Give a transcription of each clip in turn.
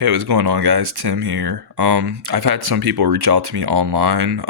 Hey, what's going on, guys? Tim here. I've had some people reach out to me online,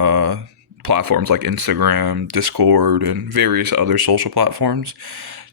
platforms like Instagram, Discord, and various other social platforms.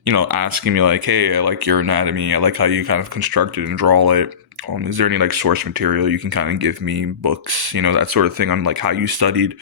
Asking me like, "Hey, I like your anatomy. I like how you kind of construct it and draw it. Is there any like source material you can kind of give me, books, that sort of thing on like how you studied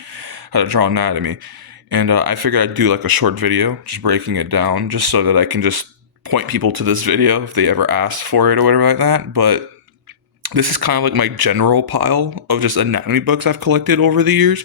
how to draw anatomy?" And I figured I'd do like a short video, just breaking it down, just so that I can just point people to this video if they ever ask for it or whatever like that. But this is kind of like my general pile of just anatomy books I've collected over the years.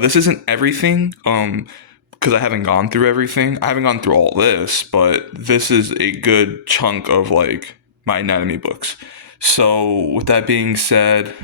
This isn't everything, because I haven't gone through everything. I haven't gone through all this, but this is a good chunk of like my anatomy books. So with that being said,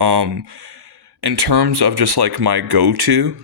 um, in terms of just like my go-to,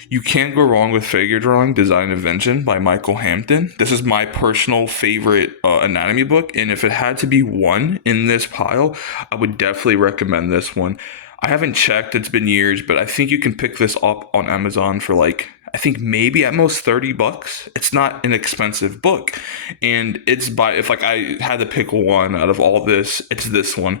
you can't go wrong with Figure Drawing Design Invention by Michael Hampton. This is my personal favorite anatomy book, and if it had to be one in this pile, I would definitely recommend this one. I haven't checked, it's been years, but I think you can pick this up on Amazon for like, I think maybe at most $30. It's not an expensive book. And it's by, if like I had to pick one out of all this, it's this one.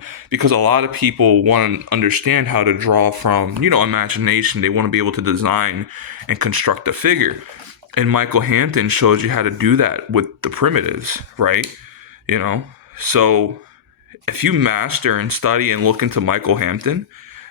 Because a lot of people want to understand how to draw from, imagination. They want to be able to design and construct a figure. And Michael Hampton shows you how to do that with the primitives, right? You know? So if you master and study and look into Michael Hampton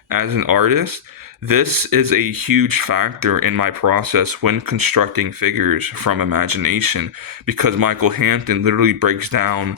as an artist, this is a huge factor in my process when constructing figures from imagination because Michael Hampton literally breaks down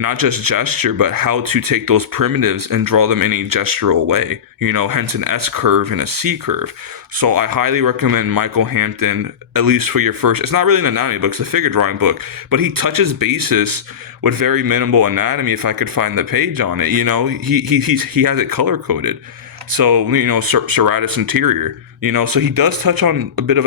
not just gesture, but how to take those primitives and draw them in a gestural way, hence an S curve and a C curve. So I highly recommend Michael Hampton, at least for your first, it's not really an anatomy book, it's a figure drawing book, but he touches basis with very minimal anatomy if I could find the page on it. He has it color coded. So, serratus anterior, so he does touch on a bit of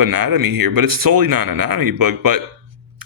anatomy here, but it's solely not an anatomy book, but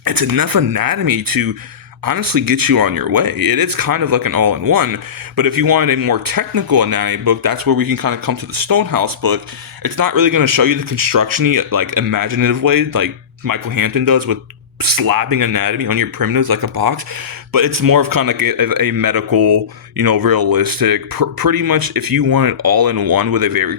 it's enough anatomy to honestly get you on your way. It is kind of like an all-in-one, but if you wanted a more technical anatomy book, that's where we can kind of come to the Stonehouse book. It's not really going to show you the construction like imaginative way like Michael Hampton does with slapping anatomy on your primitives like a box, but it's more of kind of like a medical, realistic. Pretty much, if you want it all in one with a very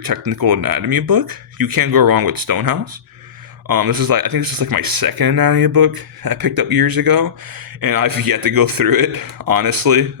technical anatomy book, you can't go wrong with Stonehouse. This is like I think this is like my second anatomy book I picked up years ago, and I've yet to go through it. Honestly,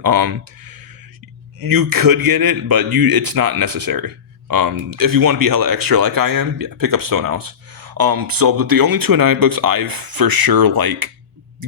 you could get it, but it's not necessary. If you want to be hella extra like I am, yeah, pick up Stonehouse. But the only two anatomy books I've for sure like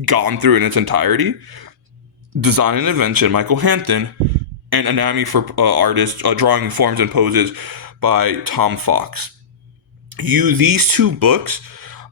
gone through in its entirety: Design and Invention, Michael Hampton, and Anatomy for Artists, Drawing Forms and Poses by Tom Fox. These two books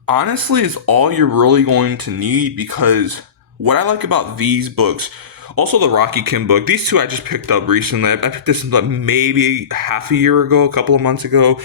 honestly is all you're really going to need because what I like about these books, also the Rocky Kim book, these two I just picked up recently. I picked this up maybe half a year ago, a couple of months ago.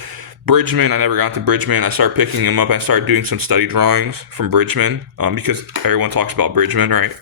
Bridgman, I never got to Bridgman. I started picking him up. I started doing some study drawings from Bridgman because everyone talks about Bridgman, right?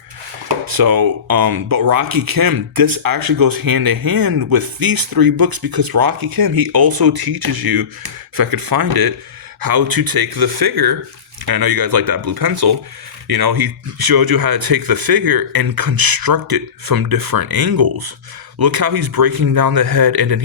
So, but Rocky Kim, this actually goes hand in hand with these three books because Rocky Kim, he also teaches you, if I could find it, how to take the figure. And I know you guys like that blue pencil. He showed you how to take the figure and construct it from different angles. Look how he's breaking down the head and then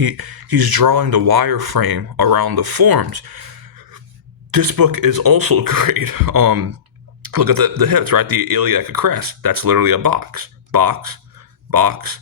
he's drawing the wireframe around the forms. This book is also great. Look at the hips, right? The iliac crest. That's literally a box, box, box,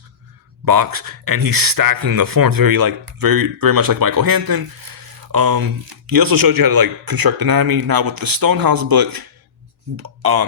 box, and he's stacking the forms very much like Michael Hampton. He also showed you how to like construct anatomy. Now with the Stonehouse book,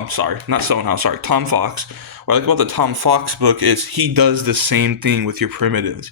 sorry, not Stonehouse, sorry, Tom Fox. What I like about the Tom Fox book is he does the same thing with your primitives.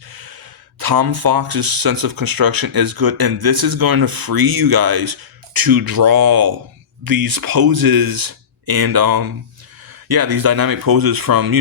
Tom Fox's sense of construction is good, and this is going to free you guys to draw these poses and yeah, these dynamic poses from,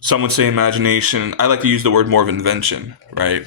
some would say imagination. I like to use the word more of invention, right?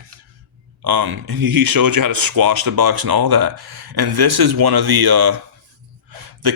And he showed you how to squash the box and all that. And this is one of the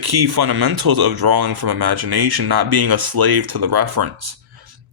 key fundamentals of drawing from imagination, not being a slave to the reference.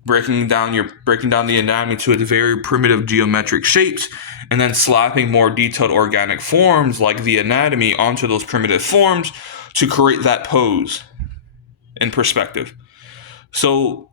Breaking down the anatomy to its very primitive geometric shapes, and then slapping more detailed organic forms like the anatomy onto those primitive forms to create that pose in perspective. So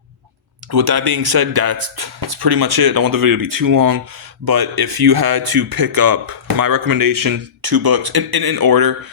With that being said, that's pretty much it. I don't want the video to be too long, but if you had to pick up my recommendation, 2 books in order.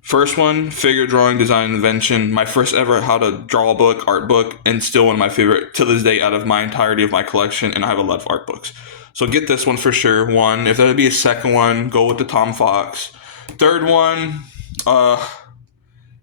First one, Figure Drawing Design Invention, my first ever how to draw a book, art book, and still one of my favorite to this day out of my entirety of my collection, and I have a lot of art books. So get this one for sure. One, if there would be a second one, go with the Tom Fox. Third one,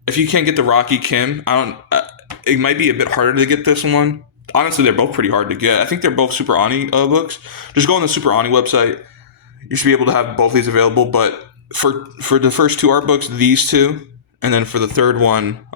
if you can't get the Rocky Kim, it might be a bit harder to get this one. Honestly, they're both pretty hard to get. I think they're both Super Ani books. Just go on the Super Ani website. You should be able to have both these available. But for the first 2 art books, these 2, and then for the third one,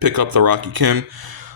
pick up the Rocky Kim,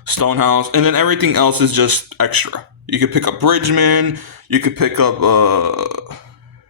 Stonehouse, and then everything else is just extra. You could pick up Bridgman. You could pick up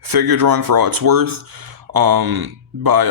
Figure Drawing for All It's Worth, by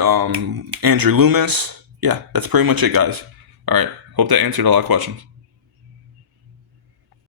Andrew Loomis. Yeah, that's pretty much it, guys. All right. Hope that answered a lot of questions.